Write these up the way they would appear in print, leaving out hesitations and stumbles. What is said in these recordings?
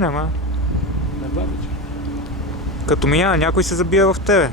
Няма. На бабичка. Като мина, някой се забие в тебе.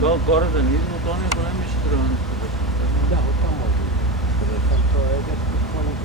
То горе да не идва, то не големи ще трябва. Да, оттам може. То е детско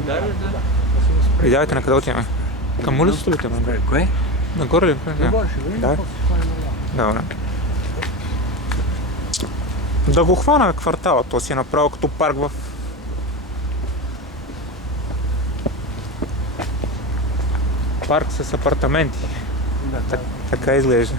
Да, да. Видявайте на къде отиваме. Към улицата ли отиваме? Кое? Нагоре ли? Не можеш, бе? Да. После ще хванем ляво. Добре. Да го хвана квартала, то си е направо като парк в... Парк с апартаменти. Да, Така изглежда.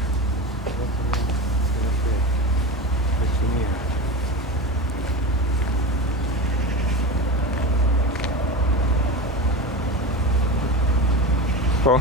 Какво?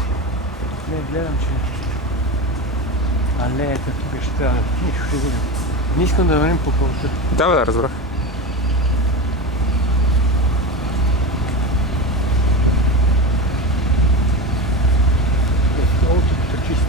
Не, гледам, че алеята тук ще трябва. Нищо ще видим. Не искам да върнем по пълта. Да, разбрах. Олтото чисто.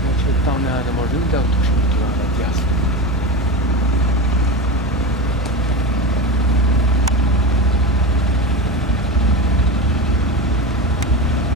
Значи там няма да можем да отушим това надясно.